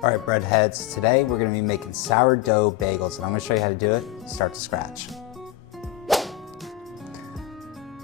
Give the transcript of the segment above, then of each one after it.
All right, breadheads, today we're gonna be making sourdough bagels, and I'm gonna show you how to do it, start to scratch.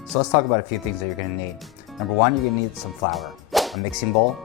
So let's talk about a few things that you're gonna need. Number one, you're gonna need some flour, a mixing bowl,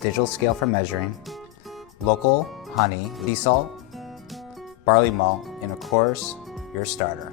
digital scale for measuring, local honey, sea salt, barley malt, and of course, your starter.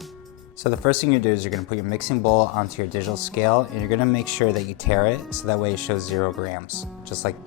So the first thing you do is you're gonna put your mixing bowl onto your digital scale, and you're gonna make sure that you tare it so that way it shows 0 grams, just like.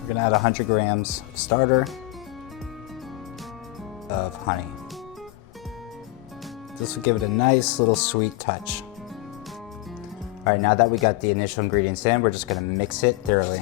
We're gonna add 100 grams of starter, of honey. This will give it a nice little sweet touch. All right, now that we got the initial ingredients in, we're just gonna mix it thoroughly.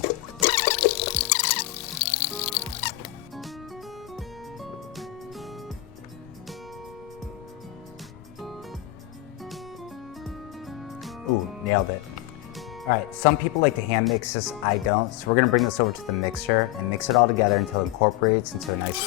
Ooh, nailed it. All right, some people like to hand mix this, I don't. So we're gonna bring this over to the mixer and mix it all together until it incorporates into a nice.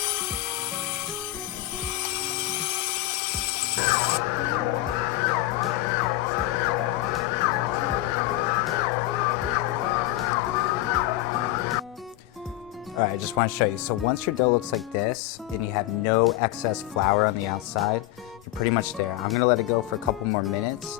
All right, I just want to show you. So once your dough looks like this and you have no excess flour on the outside, you're pretty much there. I'm gonna let it go for a couple more minutes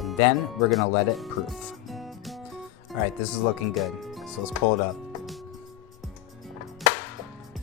and then we're gonna let it proof. All right, this is looking good. So let's pull it up.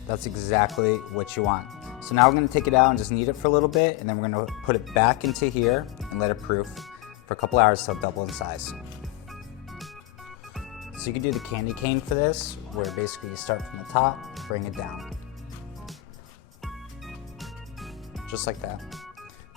That's exactly what you want. So now we're gonna take it out and just knead it for a little bit, and then we're gonna put it back into here and let it proof for a couple hours till double in size. So you can do the candy cane for this, where basically you start from the top, bring it down. Just like that.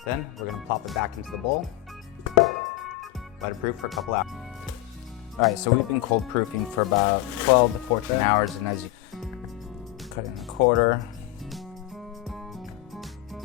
Then we're gonna plop it back into the bowl, let it proof for a couple hours. All right, so we've been cold proofing for about 12 to 14 hours, and as you cut it in a quarter,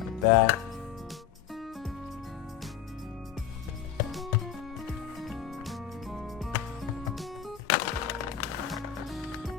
like that.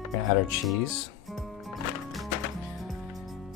We're gonna add our cheese. Then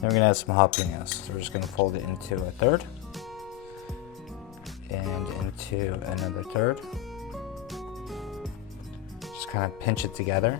we're gonna add some jalapenos. So we're just gonna fold it into a third and into another third. Kind of pinch it together.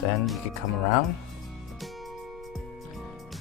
Then you could come around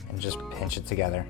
and just pinch it together.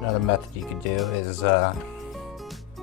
Another method you could do is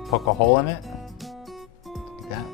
poke a hole in it, like that.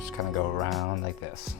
Just kind of go around like this.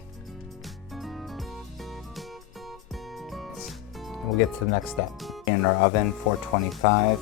And we'll get to the next step. In our oven, 425.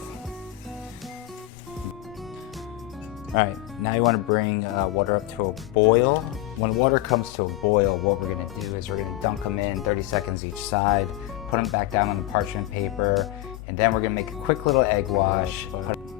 All right, now you want to bring water up to a boil. When water comes to a boil, what we're gonna do is we're gonna dunk them in 30 seconds each side, put them back down on the parchment paper, and then we're gonna make a quick little egg wash.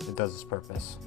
It does its purpose.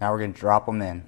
Now we're gonna drop them in.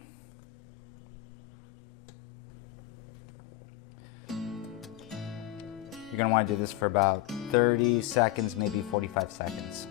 You're gonna wanna do this for about 30 seconds, maybe 45 seconds.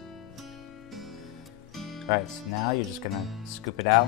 All right, so now you're just gonna scoop it out,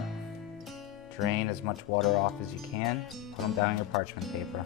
drain as much water off as you can, put them down on your parchment paper.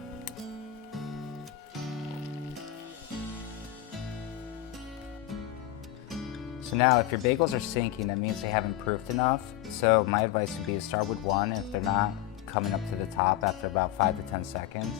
So now if your bagels are sinking, that means they haven't proofed enough. So my advice would be to start with one, and if they're not coming up to the top after about 5 to 10 seconds,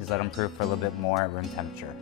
is let them proof for a little bit more at room temperature.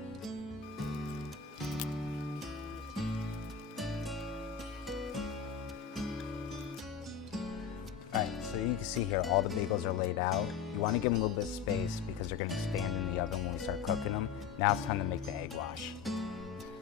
All right, so you can see here, all the bagels are laid out. You want to give them a little bit of space because they're going to expand in the oven when we start cooking them. Now it's time to make the egg wash.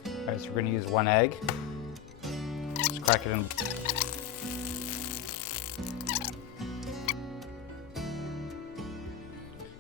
All right, so we're going to use 1 egg. Just crack it in.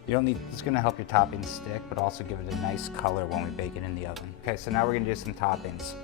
You don't need, it's gonna help your toppings stick, but also give it a nice color when we bake it in the oven. Okay, so now we're gonna do some toppings.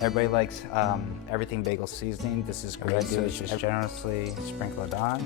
Everybody likes everything bagel seasoning. This is great, so just generously sprinkle it on.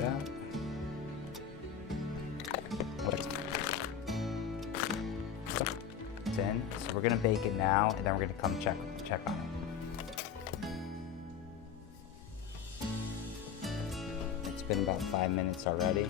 that. It's in. So we're gonna bake it now, and then we're gonna come check on it. It's been about 5 minutes already.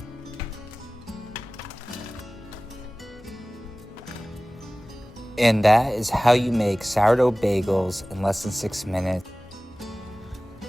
And that is how you make sourdough bagels in less than 6 minutes.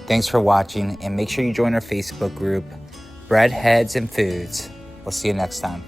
Thanks for watching, and make sure you join our Facebook group, Bread, Heads, and Foods. We'll see you next time.